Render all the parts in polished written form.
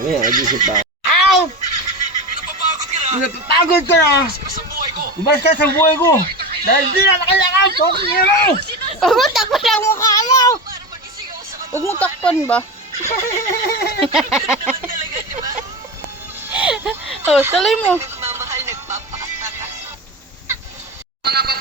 Ayan, nag-isip pa. Ow! Napapagod ka na! Ubas ka sa buhay ko! Dahil di na nakailangan! Tukin niyo mo! Huwag mo takpan ang mukha mo! Huwag mo takpan ba? Oh, tuloy mo.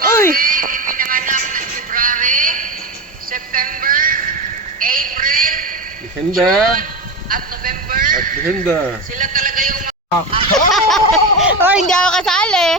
Uy! Pinanganak ng February, September, April, December at November. at December. Sila talaga yung Oh, hindi ako kasali.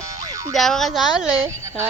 Hindi ako kasali. Ha?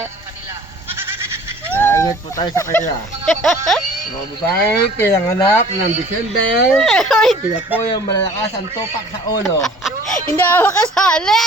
Ingat po tayo sa kanila. Mga babae, pinanganak ng December. Sila po yung malalakas ang tupak sa ulo. Hindi ako kasali.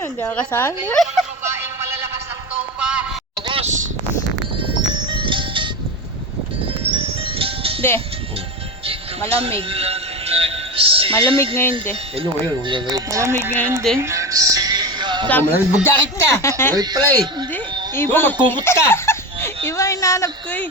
Hindi ako kasali. mga babaeng malalakas ang topa. Hindi. Malamig. Malamig ngayon, de. Ano ngayon? Malamig ngayon, de. Ako malamig, mag-jacket ka! Malamig pala eh! Hindi. Ikaw, Iba. magkumot ka! Iba hinahanap ko eh.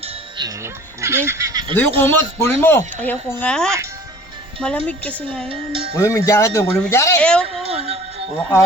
Hindi. Ano yung kumot? Kunin mo! Ayaw ko nga. Malamig kasi ngayon. Kunin mo yung jacket mo, kunin mo yung jacket! Ayaw ko. Kung ka,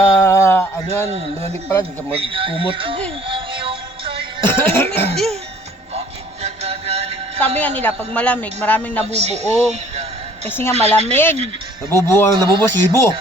ano yan, malamig pala, di ka magkumot. Malamig di. Sabi nga nila, pag malamig, maraming nabubuo. Kasi nga malamig. Nabubuo sibo!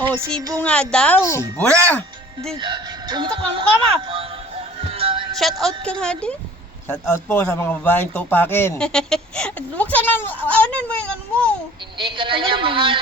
Oh, Cebu nga daw. Sibo na! Di. Umutak ng mukha mo. Shout out ka nga di. Shout out po sa mga babaeng tupakin. Buksan mo, anon mo yung ano mo. Hindi ka na niya mahal.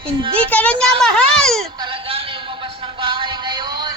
Hindi ka na niya mahal. Talagang lumabas ng bahay ngayon.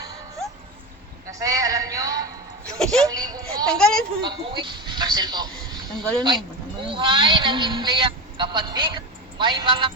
Kasi alam nyo, yung 1,000 mo, Tanggalin mo. pag-uwi, parcel po. Tanggalin mo. May buhay ng emplea. Kapag di ka, may mga...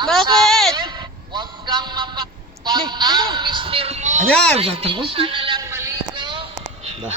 Ang Bakit? sabi, huwag kang pag ang mister mo Ayan, ay sasagot. minsan na lang maligo.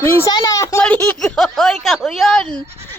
Minsan na ang maligo. Ikaw yun.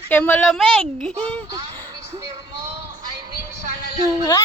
Kaya malamig. Ang mister mo ay minsan na lang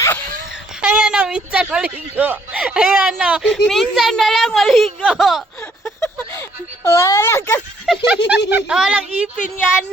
Ayan na, minsan maligo. Ayan na, minsan na lang maligo. Walang walang ipin yan.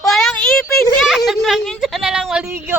Walang ipin yan. Minsan na lang maligo.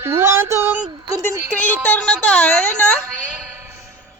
Buwang tong content creator na to. Ayan na.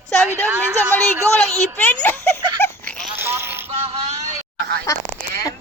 Sabi daw, minsan maligo, walang ipin. kapitbahay. Kakain ng game.